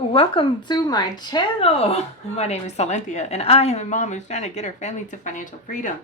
Welcome to my channel. My name is Silynthia and I am a mom who's trying to get her family to financial freedom.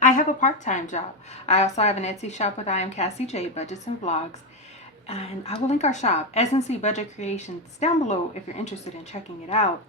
I have a part-time job. I also have an Etsy shop with SilynthiaC Budgets and Vlogs. And I will link our shop, SilynthiaC Budget Creations, down below if you're interested in checking it out.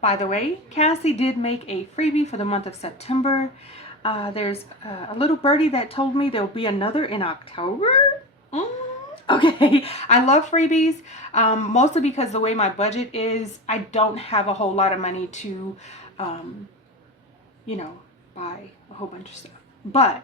By the way, Cassie did make a freebie for the month of September. There's a little birdie that told me there'll be another in October. Okay, I love freebies, mostly because the way my budget is, I don't have a whole lot of money to, buy a whole bunch of stuff. But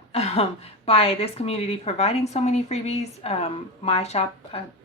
by this community providing so many freebies, my shop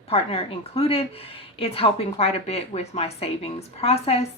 partner included, it's helping quite a bit with my savings process.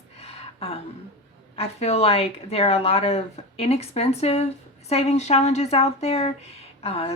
I feel like there are a lot of inexpensive savings challenges out there.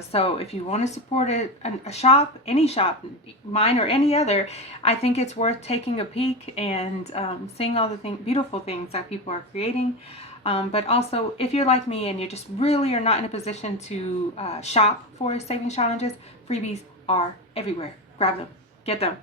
So if you want to support a shop, any shop, mine or any other, I think it's worth taking a peek and seeing all the beautiful things that people are creating. But also, if you're like me and you just really are not in a position to shop for savings challenges, freebies are everywhere. Grab them, get them,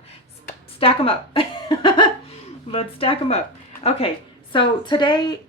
stack them up. Let's stack them up. Okay, so today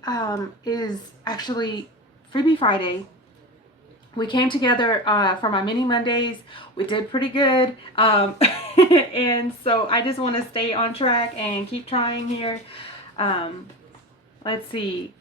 is actually Freebie Friday. We came together for my mini Mondays. We did pretty good. And so I just want to stay on track and keep trying here. Let's see.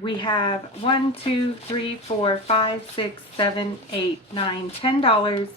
We have $10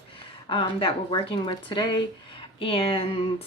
that we're working with today. And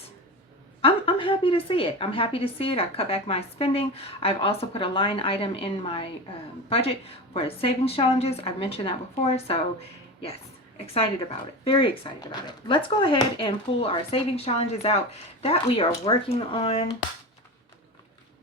I'm happy to see it. I'm happy to see it. I've cut back my spending. I've also put a line item in my budget for savings challenges. I've mentioned that before. So yes, excited about it. Very excited about it. Let's go ahead and pull our savings challenges out that we are working on.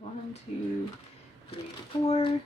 1, 2, 3, 4.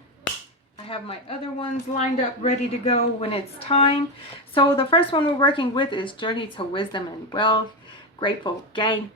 I have my other ones lined up ready to go when it's time. So the first one we're working with is Journey to Wisdom and Wealth. Grateful gang.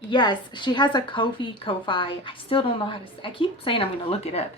Yes, she has a Ko-fi. I still don't know how to say. I keep saying I'm going to look it up.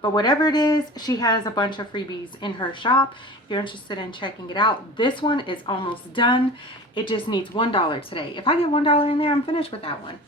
But whatever it is, she has a bunch of freebies in her shop. If you're interested in checking it out, this one is almost done. It just needs $1 today. If I get $1 in there, I'm finished with that one.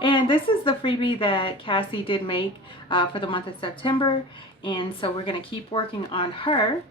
And this is the freebie that Cassie did make for the month of September. And so we're going to keep working on her.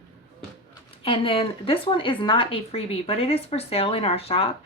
And then this one is not a freebie, but it is for sale in our shop.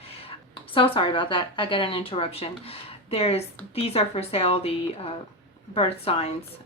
So sorry about that. I got an interruption. These are for sale. The birth signs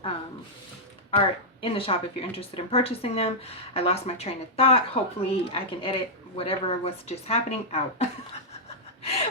are in the shop if you're interested in purchasing them. I lost my train of thought. Hopefully I can edit whatever was just happening out.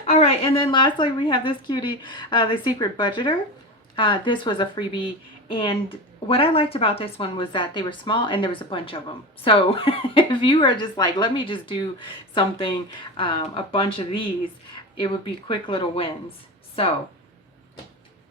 All right, and then lastly we have this cutie, the Secret Budgeter. This was a freebie, and what I liked about this one was that they were small and there was a bunch of them. So if you were just like, let me just do something, a bunch of these, it would be quick little wins. So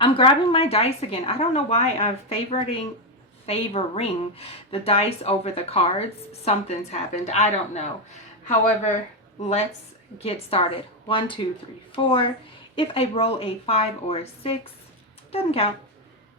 I'm grabbing my dice again. I don't know why I'm favoring the dice over the cards. Something's happened. I don't know. However, let's get started. 1, 2, 3, 4. If I roll a 5 or a 6, doesn't count.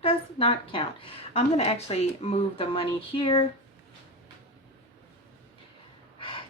Does not count. I'm going to actually move the money here.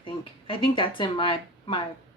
I think that's in my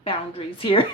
boundaries here.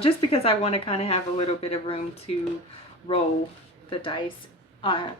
Just because I want to kind of have a little bit of room to roll the dice on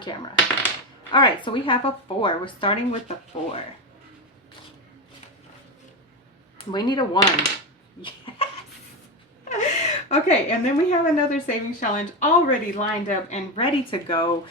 camera. All right, so we have a 4. We're starting with the 4. We need a 1. Yes. Okay, and then we have another savings challenge already lined up and ready to go.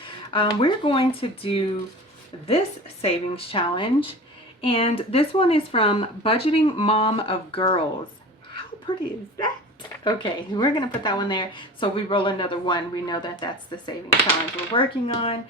We're going to do this savings challenge, and this one is from Budgeting Mom of Girls. How pretty is that? Okay, we're going to put that one there. So we roll another 1. We know that that's the savings challenge we're working on.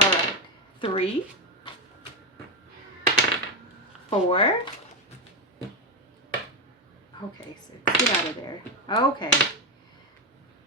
All right, 3, 4. Okay, 6. Get out of there. Okay.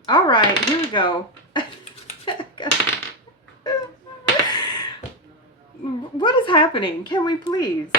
All right, here we go. What is happening? Can we please?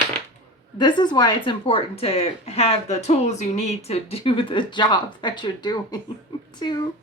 This is why it's important to have the tools you need to do the job that you're doing. 2.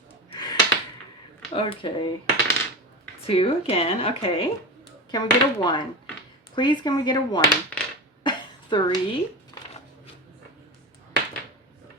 Okay. 2 again. Okay. Can we get a 1? Please, can we get a 1? 3.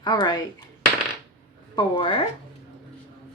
All right. 4.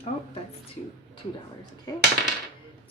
Oh, that's $2. Okay.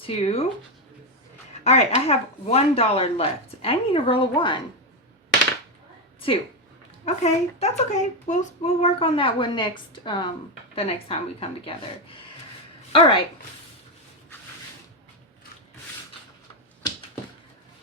2. All right, I have $1 left. I need a roll of 1. 2. Okay, that's okay. We'll work on that one next the next time we come together. All right.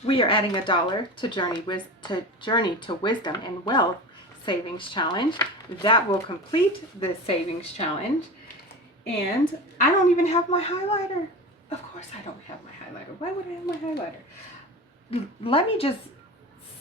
We are adding $1 to Journey to Wisdom and Wealth Savings Challenge. That will complete the savings challenge. And I don't even have my highlighter. Of course I don't have my highlighter. Why would I have my highlighter? Let me just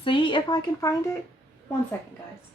see if I can find it. 1 second, guys.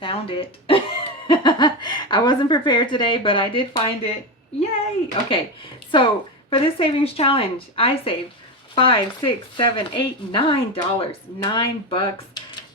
Found it. I wasn't prepared today, but I did find it. Yay! Okay, so for this savings challenge, I saved $5, $6, $7, $8, $9, $9.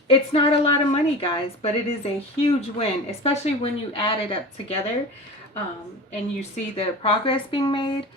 It's not a lot of money, guys, but it is a huge win, especially when you add it up together and you see the progress being made.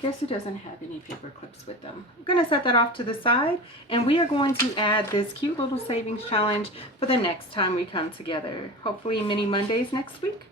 Guess it doesn't have any paper clips with them. I'm going to set that off to the side, and we are going to add this cute little savings challenge for the next time we come together. Hopefully mini Mondays next week.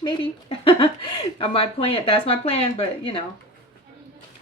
Maybe. My plan, that's my plan, but you know.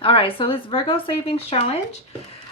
All right, so this Virgo savings challenge.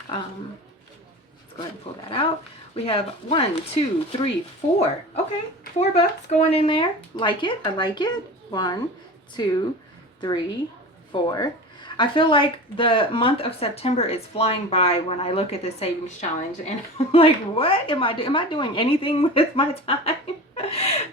Let's go ahead and pull that out. We have 1, 2, 3, 4. Okay, $4 going in there. Like it. I like it. 1, 2, 3, 4. I feel like the month of September is flying by when I look at the savings challenge, and I'm like, what am I doing? Am I doing anything with my time?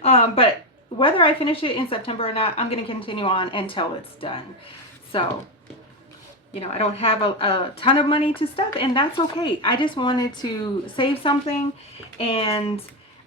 But whether I finish it in September or not, I'm going to continue on until it's done. So, you know, I don't have a ton of money to stuff, and that's okay. I just wanted to save something, and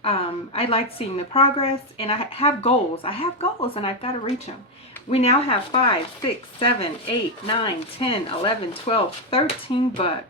I like seeing the progress, and I have goals. I have goals, and I've got to reach them. We now have 5, 6, 7, 8, 9, 10, 11, 12, $13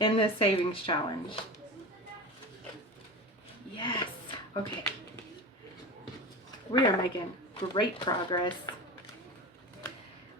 in this savings challenge. Yes. Okay. We are making great progress.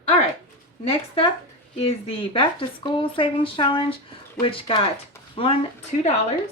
All right. Next up is the Back to School Savings Challenge, which got $2.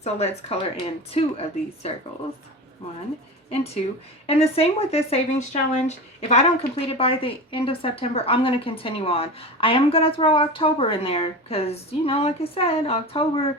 So let's color in 2 of these circles. 1 and 2. And the same with this savings challenge. If I don't complete it by the end of September, I'm going to continue on. I am going to throw October in there because, you know, like I said, October,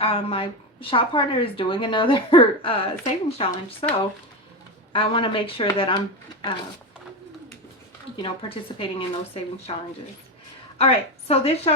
my shop partner is doing another savings challenge. So I want to make sure that I'm, you know, participating in those savings challenges. All right, so this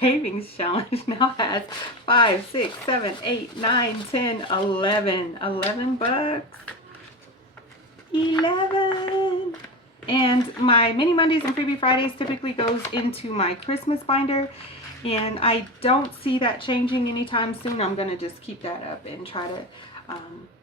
savings challenge now has 5, 6, 7, 8, 9, 10, 11. $11. 11. And my Mini Mondays and Freebie Fridays typically goes into my Christmas binder. And I don't see that changing anytime soon. I'm going to just keep that up and try to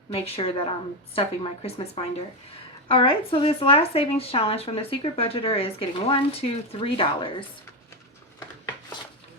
make sure that I'm stuffing my Christmas binder. All right, so this last savings challenge from the Secret Budgeter is getting $1, $2, $3.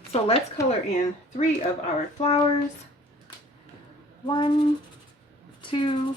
So let's color in 3 of our flowers. 1, 2,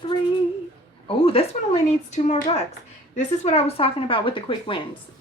3. Oh, this one only needs 2 more bucks. This is what I was talking about with the quick wins.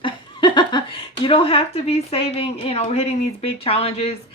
You don't have to be saving, you know, hitting these big challenges,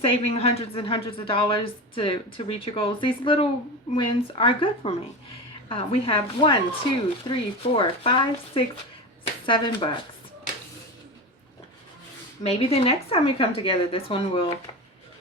saving hundreds and hundreds of dollars to reach your goals. These little wins are good for me. We have 1, 2, 3, 4, 5, 6, $7. Maybe the next time we come together, this one will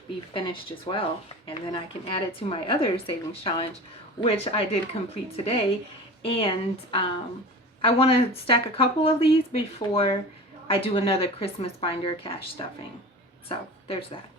be finished as well. And then I can add it to my other savings challenge, which I did complete today. And I want to stack a couple of these before I do another Christmas binder cash stuffing. So there's that.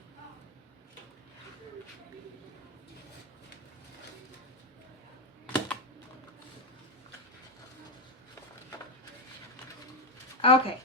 Okay,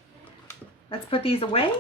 let's put these away.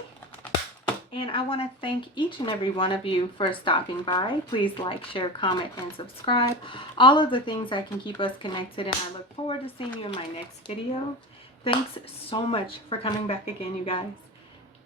And I want to thank each and every one of you for stopping by. Please like, share, comment, and subscribe. All of the things that can keep us connected, and I look forward to seeing you in my next video. Thanks so much for coming back again, you guys.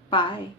Bye.